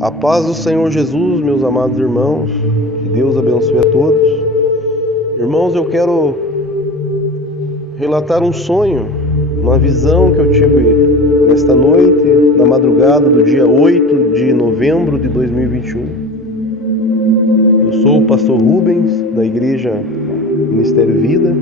A paz do Senhor Jesus, meus amados irmãos, que Deus abençoe a todos. Irmãos, eu quero relatar um sonho, uma visão que eu tive nesta noite, na madrugada do dia 8 de novembro de 2021. Eu sou o pastor Rubens, da Igreja Ministério Vida,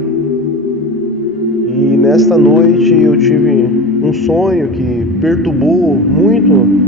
e nesta noite eu tive um sonho que perturbou muito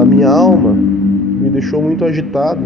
a minha alma, me deixou muito agitado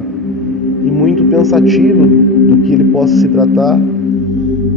e muito pensativo do que ele possa se tratar,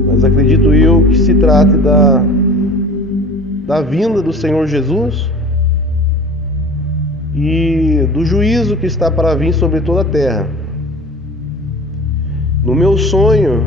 mas acredito eu que se trate da vinda do Senhor Jesus e do juízo que está para vir sobre toda a terra. No meu sonho,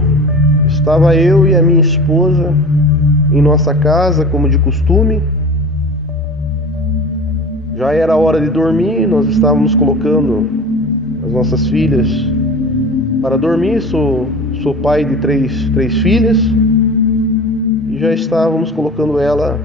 estava eu e a minha esposa em nossa casa, como de costume. Já era hora de dormir, nós estávamos colocando as nossas filhas para dormir. Sou pai de três filhas e já estávamos colocando ela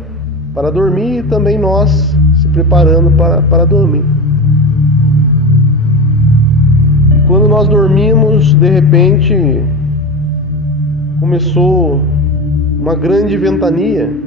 para dormir e também nós se preparando para dormir. E quando nós dormimos, de repente começou uma grande ventania,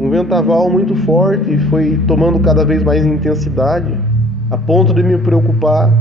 um vendaval muito forte, foi tomando cada vez mais intensidade, a ponto de me preocupar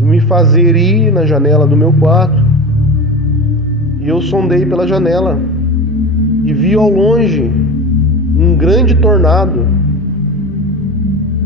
e me fazer ir na janela do meu quarto. E eu sondei pela janela e vi ao longe um grande tornado,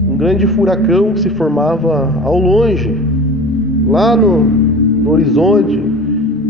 um grande furacão que se formava ao longe, lá no horizonte,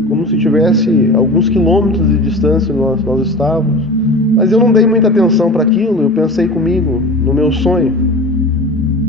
como se tivesse alguns quilômetros de distância nós estávamos. Mas eu não dei muita atenção para aquilo. Eu pensei comigo, no meu sonho,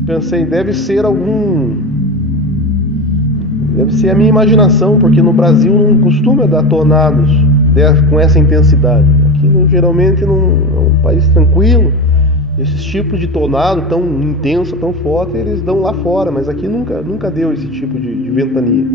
pensei, deve ser a minha imaginação, porque no Brasil não costuma dar tornados com essa intensidade. Aqui geralmente não é um país tranquilo. Esses tipos de tornado tão intenso, tão forte, eles dão lá fora, mas aqui nunca deu esse tipo de ventania.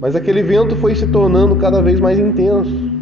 Mas aquele vento foi se tornando cada vez mais intenso.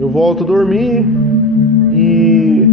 Eu volto a dormir e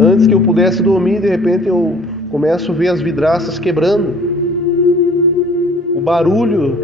antes que eu pudesse dormir, de repente eu começo a ver as vidraças quebrando. O barulho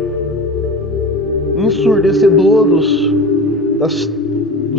ensurdecedor dos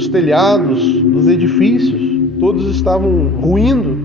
telhados, dos edifícios, todos estavam ruindo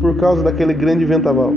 por causa daquele grande vendaval.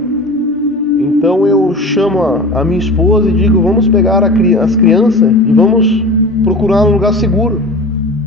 Então eu chamo a minha esposa e digo, vamos pegar as crianças e vamos procurar um lugar seguro,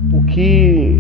porque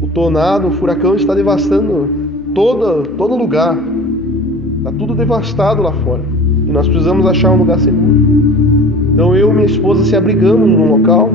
o tornado, o furacão está devastando todo lugar. Está tudo devastado lá fora e nós precisamos achar um lugar seguro. Então eu e minha esposa se abrigamos num local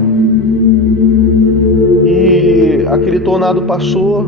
e aquele tornado passou,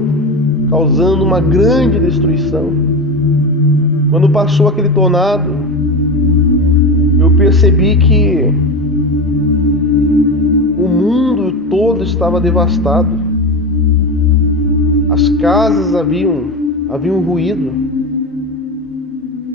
causando uma grande destruição. Quando passou aquele tornado, eu percebi que o mundo todo estava devastado. As casas haviam ruído.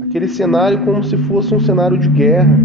Aquele cenário como se fosse um cenário de guerra.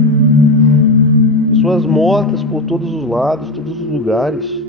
Pessoas mortas por todos os lados, todos os lugares.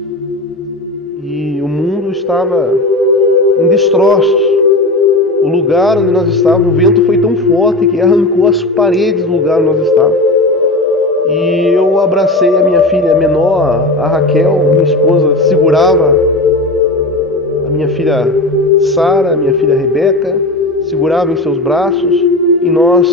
E o mundo estava em destroços. O lugar onde nós estávamos, o vento foi tão forte que arrancou as paredes do lugar onde nós estávamos. E eu abracei a minha filha menor, a Raquel, minha esposa, segurava a minha filha Sara, a minha filha Rebeca, segurava em seus braços, e nós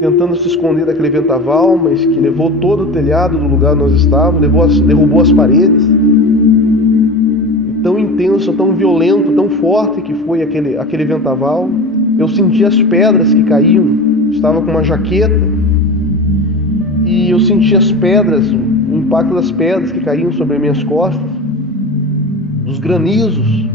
tentando se esconder daquele vendaval, mas que levou todo o telhado do lugar onde nós estávamos, derrubou as paredes. Tão intenso, tão violento, tão forte que foi aquele vendaval. Eu senti as pedras que caíam. Estava com uma jaqueta e eu senti as pedras, o impacto das pedras que caíam sobre as minhas costas, dos granizos,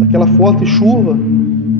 daquela forte chuva,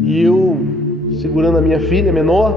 e eu segurando a minha filha menor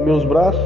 em meus braços.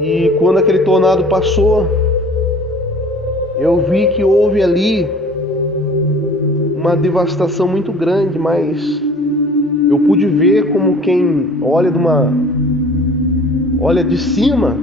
E quando aquele tornado passou, eu vi que houve ali uma devastação muito grande, mas eu pude ver como quem olha de cima,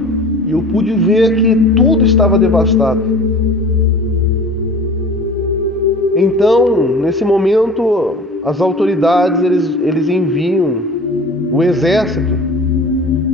e eu pude ver que tudo estava devastado. Então, nesse momento, as autoridades eles enviam o exército.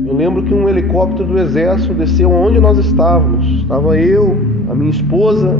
Eu lembro que um helicóptero do exército desceu onde nós estávamos. Estava eu, a minha esposa,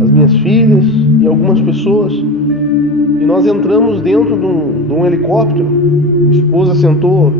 as minhas filhas e algumas pessoas. E nós entramos dentro de um helicóptero. Minha esposa sentou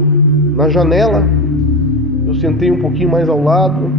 na janela. Eu sentei um pouquinho mais ao lado.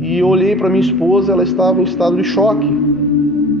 E eu olhei para minha esposa, ela estava em estado de choque.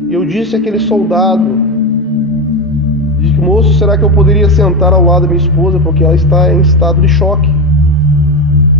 Eu disse àquele soldado, disse: moço, será que eu poderia sentar ao lado da minha esposa, porque ela está em estado de choque?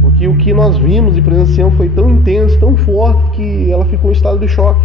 Porque o que nós vimos e presenciamos foi tão intenso, tão forte, que ela ficou em estado de choque.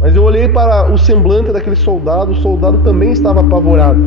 Mas eu olhei para o semblante daquele soldado, o soldado também estava apavorado.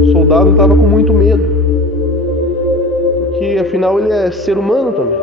O soldado estava com muito medo, porque afinal ele é ser humano também.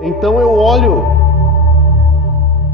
Então eu olho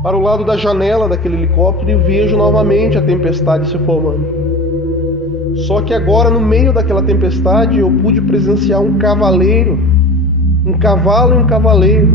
para o lado da janela daquele helicóptero e vejo novamente a tempestade se formando. Só que agora, no meio daquela tempestade, eu pude presenciar um cavaleiro, um cavalo e um cavaleiro.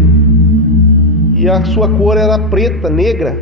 E a sua cor era preta, negra.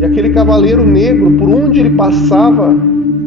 E aquele cavaleiro negro, por onde ele passava,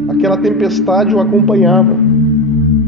aquela tempestade o acompanhava,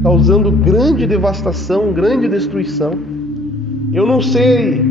causando grande devastação, grande destruição. Eu não sei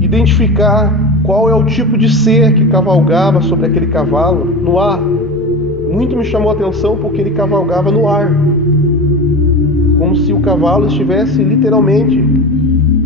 identificar qual é o tipo de ser que cavalgava sobre aquele cavalo no ar. Muito me chamou a atenção porque ele cavalgava no ar, como se o cavalo estivesse literalmente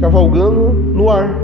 cavalgando no ar,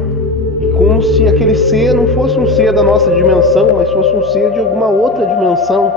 e como se aquele ser não fosse um ser da nossa dimensão, mas fosse um ser de alguma outra dimensão.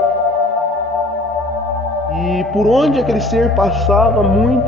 E por onde aquele ser passava, um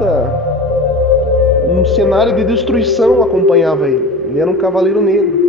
cenário de destruição acompanhava ele. Ele era um cavaleiro negro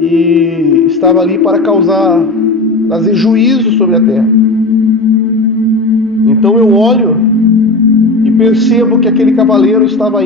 e estava ali para trazer juízo sobre a terra. Então eu olho e percebo que aquele cavaleiro estava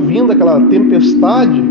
vindo, aquela tempestade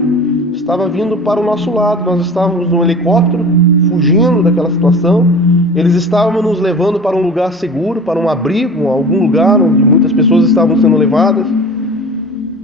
estava vindo para o nosso lado. Nós estávamos num helicóptero, fugindo daquela situação. Eles estavam nos levando para um lugar seguro, para um abrigo, algum lugar onde muitas pessoas estavam sendo levadas,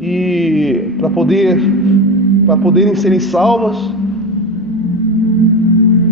e para poderem serem salvas.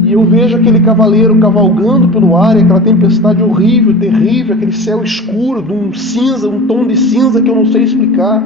E eu vejo aquele cavaleiro cavalgando pelo ar, e aquela tempestade horrível, terrível, aquele céu escuro, de um cinza, um tom de cinza que eu não sei explicar,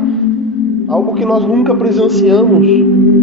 algo que nós nunca presenciamos,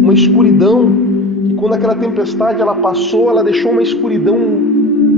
uma escuridão, e quando aquela tempestade ela passou, ela deixou uma escuridão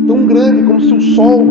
tão grande, como se o sol,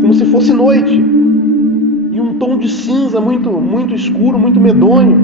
como se fosse noite, e um tom de cinza muito, muito escuro, muito medonho.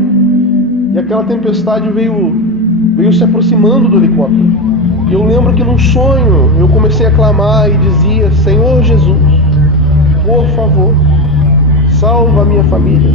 E aquela tempestade veio se aproximando do helicóptero. E eu lembro que num sonho eu comecei a clamar e dizia: Senhor Jesus, por favor, salva a minha família,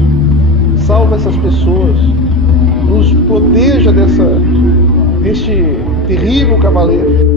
salva essas pessoas, nos proteja deste terrível cavaleiro.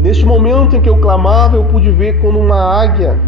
Neste momento em que eu clamava, eu pude ver quando uma águia,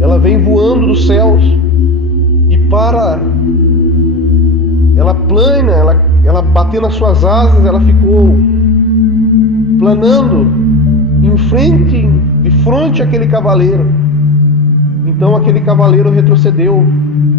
ela vem voando dos céus, e ela plana, ela bateu nas suas asas, ela ficou planando de frente àquele cavaleiro. Então aquele cavaleiro retrocedeu,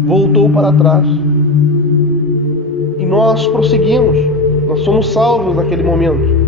voltou para trás, e nós prosseguimos. Nós somos salvos naquele momento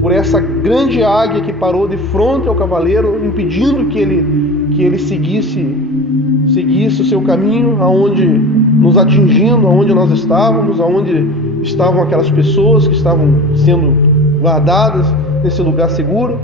por essa grande águia que parou de frente ao cavaleiro, impedindo que ele seguisse o seu caminho, aonde nos atingindo, aonde nós estávamos, aonde estavam aquelas pessoas que estavam sendo guardadas nesse lugar seguro.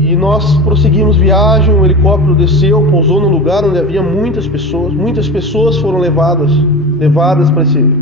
E nós prosseguimos viagem. O helicóptero desceu, pousou num lugar onde havia muitas pessoas foram levadas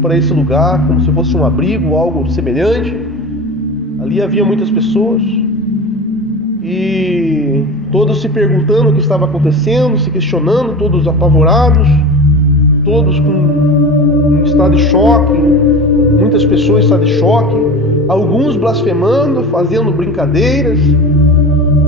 para esse lugar, como se fosse um abrigo, algo semelhante. Ali havia muitas pessoas, e todos se perguntando o que estava acontecendo, se questionando, todos apavorados, todos em estado de choque. Muitas pessoas em estado de choque, alguns blasfemando, fazendo brincadeiras,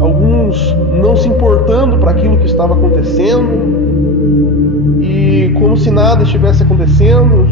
alguns não se importando para aquilo que estava acontecendo, e como se nada estivesse acontecendo,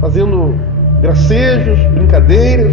fazendo gracejos, brincadeiras.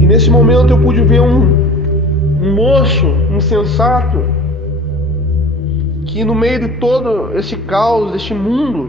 E nesse momento eu pude ver um moço insensato, que no meio de todo esse caos, deste mundo,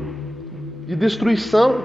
de destruição.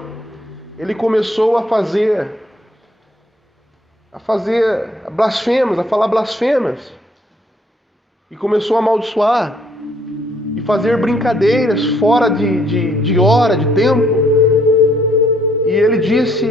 Ele começou a fazer blasfêmias, a falar blasfêmias. E começou a amaldiçoar e fazer brincadeiras fora de hora, de tempo. E ele disse: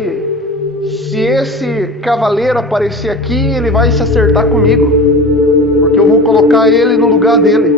se esse cavaleiro aparecer aqui, ele vai se acertar comigo, porque eu vou colocar ele no lugar dele.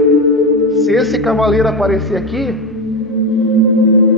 Se esse cavaleiro aparecer aqui,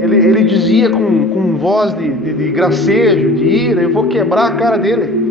ele dizia com voz de gracejo, de ira, eu vou quebrar a cara dele.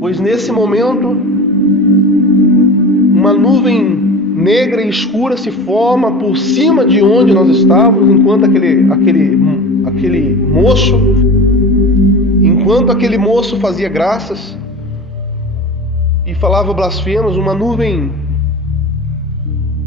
Pois nesse momento, uma nuvem negra e escura se forma por cima de onde nós estávamos, enquanto aquele moço fazia graças e falava blasfemas. Uma nuvem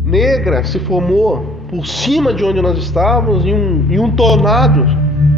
negra se formou por cima de onde nós estávamos e um tornado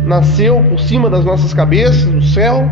nasceu por cima das nossas cabeças, do céu,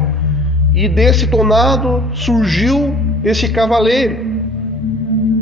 e desse tornado surgiu esse cavaleiro.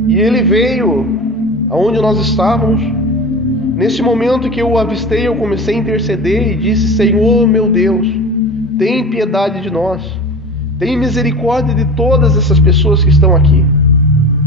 E ele veio aonde nós estávamos. Nesse momento que eu o avistei, eu comecei a interceder e disse: Senhor meu Deus, tem piedade de nós, tem misericórdia de todas essas pessoas que estão aqui,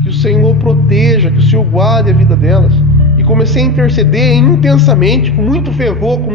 que o Senhor proteja, que o Senhor guarde a vida delas. E comecei a interceder intensamente, com muito fervor, com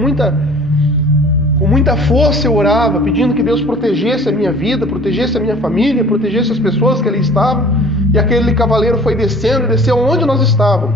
muita força eu orava, pedindo que Deus protegesse a minha vida, protegesse a minha família, protegesse as pessoas que ali estavam. E aquele cavaleiro foi descendo e desceu onde nós estávamos.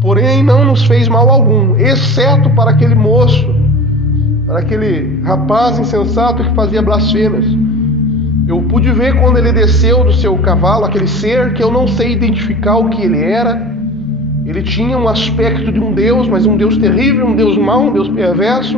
Porém, não nos fez mal algum, exceto para aquele moço, para aquele rapaz insensato que fazia blasfêmias. Eu pude ver quando ele desceu do seu cavalo, aquele ser que eu não sei identificar o que ele era. Ele tinha um aspecto de um Deus, mas um Deus terrível, um Deus mau, um Deus perverso.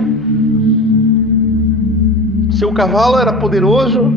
Seu cavalo era poderoso.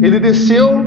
Ele desceu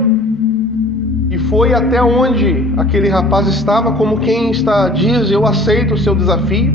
e foi até onde aquele rapaz estava, como quem diz: eu aceito o seu desafio.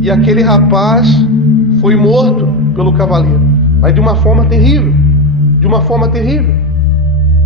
E aquele rapaz foi morto pelo cavaleiro, mas de uma forma terrível,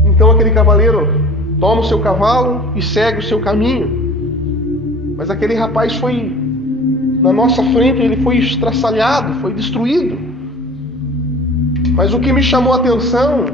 Então aquele cavaleiro toma o seu cavalo e segue o seu caminho. Mas aquele rapaz foi na nossa frente, ele foi estraçalhado, foi destruído. Mas o que me chamou a atenção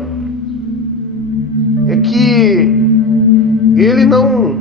é que ele não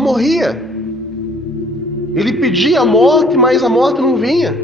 morria. Ele pedia a morte, mas a morte não vinha.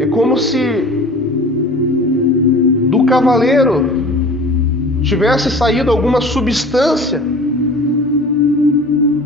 É como se do cavaleiro tivesse saído alguma substância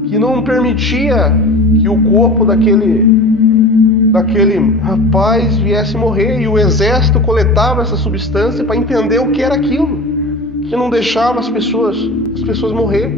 que não permitia que o corpo daquele rapaz viesse morrer, e o exército coletava essa substância para entender o que era aquilo, que não deixava as pessoas morrer.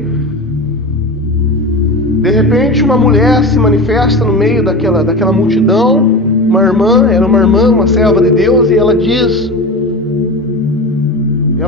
De repente, uma mulher se manifesta no meio daquela multidão, uma serva de Deus, e ela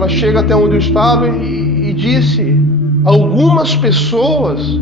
chega até onde eu estava e disse: algumas pessoas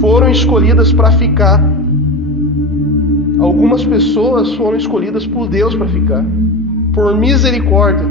foram escolhidas para ficar. Algumas pessoas foram escolhidas por Deus para ficar, por misericórdia.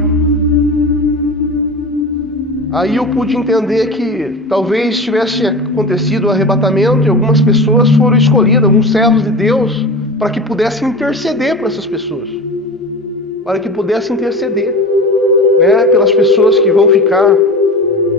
Aí eu pude entender que talvez tivesse acontecido o arrebatamento e algumas pessoas foram escolhidas, alguns servos de Deus, para que pudessem interceder por essas pessoas, pelas pessoas que vão ficar.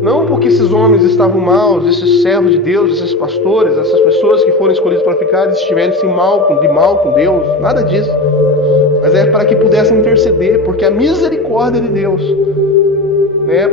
Não porque esses homens estavam maus, esses servos de Deus, esses pastores, essas pessoas que foram escolhidas para ficar, eles estivessem mal com Deus, nada disso. Mas é para que pudessem interceder, porque a misericórdia de Deus,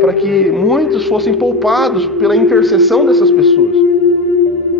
para que muitos fossem poupados pela intercessão dessas pessoas.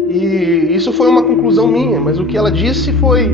E isso foi uma conclusão minha, mas o que ela disse foi: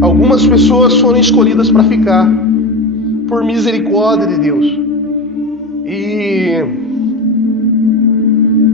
algumas pessoas foram escolhidas para ficar, por misericórdia de Deus. E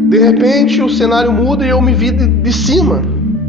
de repente o cenário muda e eu me vi de cima.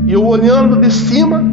E eu olhando de cima,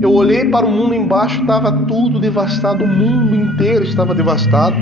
eu olhei para o mundo embaixo, estava tudo devastado, o mundo inteiro estava devastado,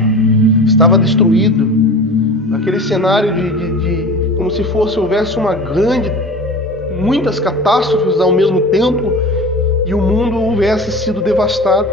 estava destruído. Aquele cenário de como se houvesse muitas catástrofes ao mesmo tempo, e o mundo houvesse sido devastado.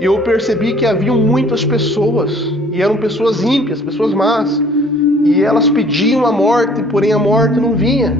E eu percebi que haviam muitas pessoas, e eram pessoas ímpias, pessoas más, e elas pediam a morte, porém a morte não vinha.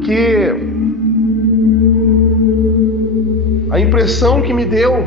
porque a impressão que me deu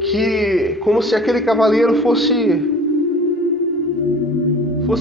que como se aquele cavaleiro fosse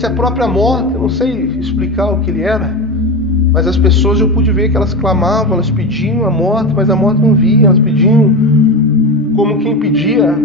a própria morte. Eu não sei explicar o que ele era, mas as pessoas, eu pude ver que elas clamavam, elas pediam a morte, mas a morte não via. Elas pediam como quem pedia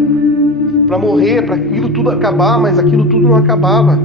para morrer, para aquilo tudo acabar, mas aquilo tudo não acabava.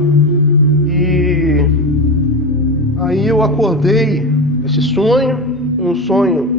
E aí eu acordei desse sonho, um sonho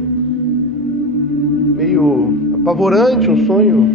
meio apavorante, um sonho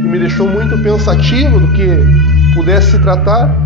que me deixou muito pensativo do que pudesse se tratar.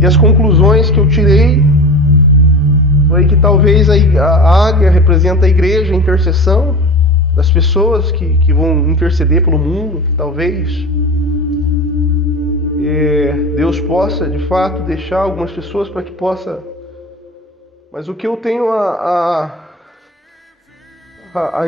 E as conclusões que eu tirei foi que talvez a águia representa a igreja, a intercessão das pessoas que vão interceder pelo mundo, que talvez Deus possa de fato deixar algumas pessoas para que possa. Mas o que eu tenho a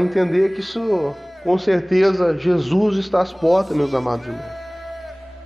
entender é que isso, com certeza, Jesus está às portas, meus amados irmãos,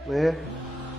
né?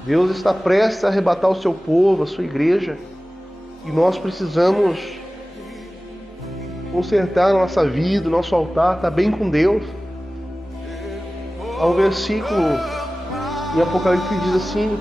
Deus está prestes a arrebatar o seu povo, a sua igreja, e nós precisamos consertar a nossa vida, o nosso altar, estar bem com Deus. Há um versículo em Apocalipse que diz assim: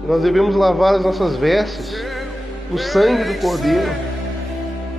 que nós devemos lavar as nossas vestes no sangue do Cordeiro,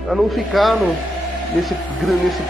para não ficar nesse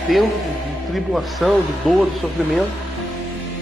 tempo de tribulação, de dor, de sofrimento,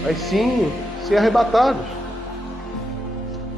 mas sim ser arrebatados.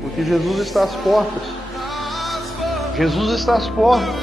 Porque Jesus está às portas. Jesus está às portas.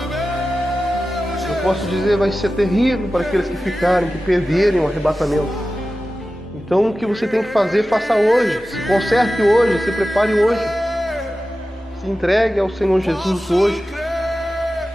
Eu posso dizer, vai ser terrível para aqueles que ficarem, que perderem o arrebatamento. Então o que você tem que fazer, faça hoje. Se conserte hoje, se prepare hoje. Se entregue ao Senhor Jesus hoje.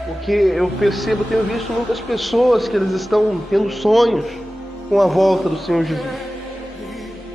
Porque eu percebo, tenho visto muitas pessoas que eles estão tendo sonhos com a volta do Senhor Jesus.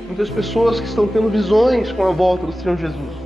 Muitas pessoas que estão tendo visões com a volta do Senhor Jesus.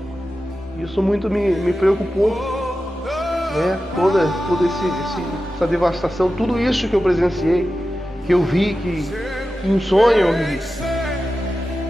Isso muito me preocupou, né? Toda essa devastação, tudo isso que eu presenciei, que eu vi, que em sonho eu vi.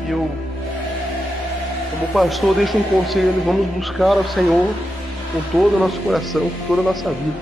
E eu, como pastor, deixo um conselho: vamos buscar ao Senhor com todo o nosso coração, com toda a nossa vida.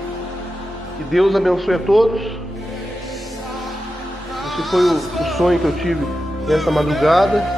Que Deus abençoe a todos. Esse foi o sonho que eu tive nessa madrugada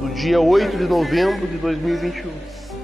do dia 8 de novembro de 2021.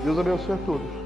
Deus abençoe a todos.